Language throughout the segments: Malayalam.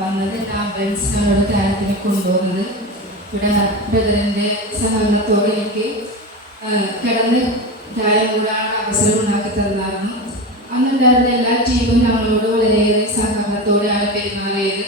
വന്നത് ആംബുലൻസിനോട് താരത്തിന് കൊണ്ടുവന്നത്. ഇവിടെ ബ്രദറിൻ്റെ സഹകരണത്തോടെ എനിക്ക് കിടന്ന് ധാരം കൂടാൻ അവസരം ഉണ്ടാക്കി തന്നായിരുന്നു. അന്നുണ്ടായിരുന്ന എല്ലാ ടീമും ഞങ്ങളോട് വളരെയേറെ സഹകരണത്തോടെയാണ് പെരുമാറിയത്.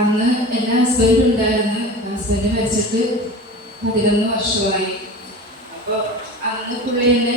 അന്ന് എൻ്റെ ഹസ്ബൻഡ് ഉണ്ടായിരുന്നു. ഹസ്ബൻഡ് മരിച്ചിട്ട് 11 വർഷമായി. അപ്പോൾ അന്ന് പുള്ളിൻ്റെ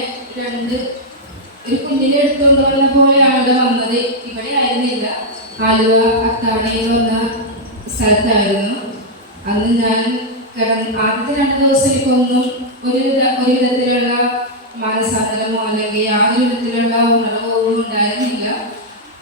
ഒരു കുഞ്ഞിനെ എടുത്തുകൊണ്ട് വന്ന പോലെയാണ് ഇവിടെ വന്നത്. ഇവിടെ ആയിരുന്നില്ല, ആലുവ അത്താണി എന്ന് പറഞ്ഞ സ്ഥലത്തായിരുന്നു. അന്ന് ഞാൻ ആദ്യത്തെ 2 ദിവസം എനിക്കൊന്നും ഒരു വിധത്തിലുള്ള മാനസാന്തരമോ അല്ലെങ്കിൽ യാതൊരു വിധത്തിലുള്ള ഉണർവോ ഒന്നും ഉണ്ടായിരുന്നില്ല.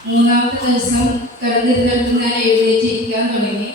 3ാമത്തെ ദിവസം കിടന്നിരുന്നിടത്ത് ഞാൻ എഴുന്നേറ്റിരിക്കാൻ തുടങ്ങി.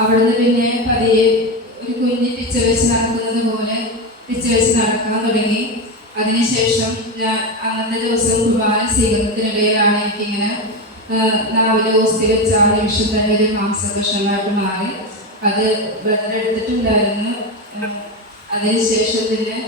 അവിടുന്ന് പിന്നെ പതിയെ ഒരു കുഞ്ഞ് പിച്ച വെച്ച് നടക്കുന്നത് പോലെ പിച്ച വെച്ച് നടക്കാൻ തുടങ്ങി. അതിനുശേഷം ഞാൻ അന്നത്തെ ദിവസം കുർബാന സ്വീകരണത്തിനിടയിലാണ് എനിക്കിങ്ങനെ നാവിലെ ഓസ്തി വെച്ച ആ നിമിഷം തന്നെ ഒരു മാംസകഷ്ണമായിട്ട് മാറി. അത് ബ്രദർ എടുത്തിട്ടുണ്ടായിരുന്നു. അതിനുശേഷം പിന്നെ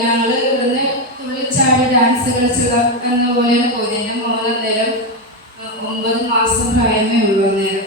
ഞങ്ങൾ ഇവിടുന്ന് തുള്ളിച്ചാടി ഡാൻസ് കളിച്ചുള്ള എന്ന പോലെയാണ് പോയത്. എൻ്റെ മോൻ അന്നേരം 9 മാസം പ്രായമേ ഉള്ളൂ. അന്നേരം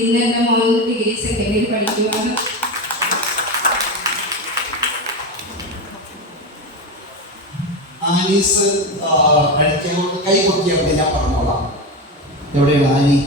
ഇന്ന് എൻ്റെ മോൻ ഡിഗ്രി 2nd ഇയർ പഠിക്കുവാണ്. ആനീസ് കൈ പൊക്കിയാൽ മതി, ഞാൻ പറഞ്ഞോളാം. എവിടെയാണ് ആനി?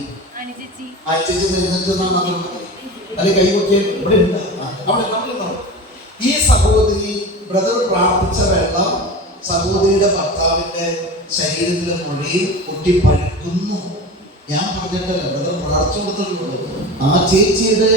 ചേച്ചി അല്ലെ കൈ പൊക്കിയാൽ ഇവിടെ ഉണ്ട്. ഈ സഹോദരി ബ്രദർ പ്രാർത്ഥിച്ച വെള്ളം സഹോദരിയുടെ ഭർത്താവിന്റെ ശരീരത്തിലെ മുഴയിൽ പൊട്ടിപ്പഴുക്കുന്നു. ഞാൻ പറഞ്ഞിട്ടല്ല, ബ്രദർ പ്രാർത്ഥിച്ചു കൊടുത്തിട്ടുണ്ട്. ആ ചേച്ചിയുടെ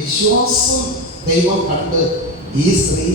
വിശ്വാസം ദൈവം കണ്ട് ഈ സ്ത്രീ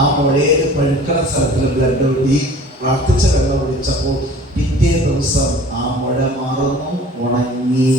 ആ മുഴയിൽ പഴുക്കണ സ്ഥലത്തിൽ ബ്ലഡ് ഈ പ്രാർത്ഥിച്ച വെള്ളം ഒഴിച്ചപ്പോൾ പിറ്റേ ദിവസം ആ മുഴ മാറുന്നു, ഉണങ്ങി.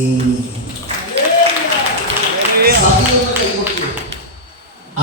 സതിയുടെ കൈകൊട്ടി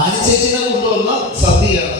ആനിച്ചേച്ചിനെ കൊണ്ടുവന്ന സതിയാണ്.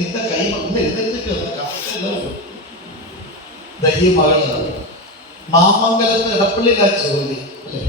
നിന്റെ കൈ ഒന്ന് എഴുന്നേറ്റിട്ട് മകളാണ്. മാമംഗലത്ത് ഇടപ്പള്ളിയിലാ ജോലി അല്ലേ?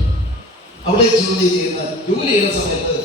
അവിടെ ജോലി ചെയ്യുന്ന സമയത്ത്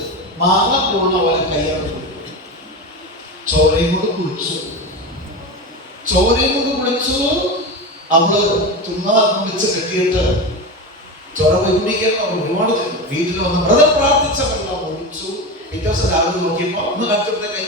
മാങ്ങ പോണ പോലെ കയ്യാണ് ചോരയും കൊണ്ട് കുളിച്ചു. അവള് ചുമ്മാ വിളിച്ച് കെട്ടിയിട്ട് ചോര കുടിക്കാൻ ഒരുപാട് വീട്ടിൽ വന്ന് ബ്രദർ പ്രാർത്ഥിച്ച വെള്ളം ഒഴിച്ചു. പിറ്റേ ദിവസം രാവിലെ നോക്കിയപ്പോ ഒന്ന് കണ്ടിട്ട് കൈ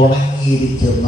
ഉണങ്ങിയിരിക്കുന്ന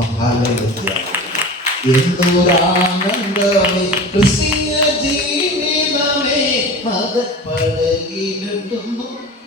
എന്തൊരാനന്ദമേ ക്രിസ്തീയ ജീവിതമേ മതപ്പടകിലിടുന്നു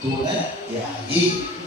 തുണയായി.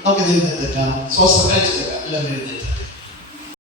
നമുക്ക് എഴുന്നേറ്റേക്കാം, ശ്വാസം കഴിച്ചേക്കാം, എല്ലാം എഴുന്നേറ്റ്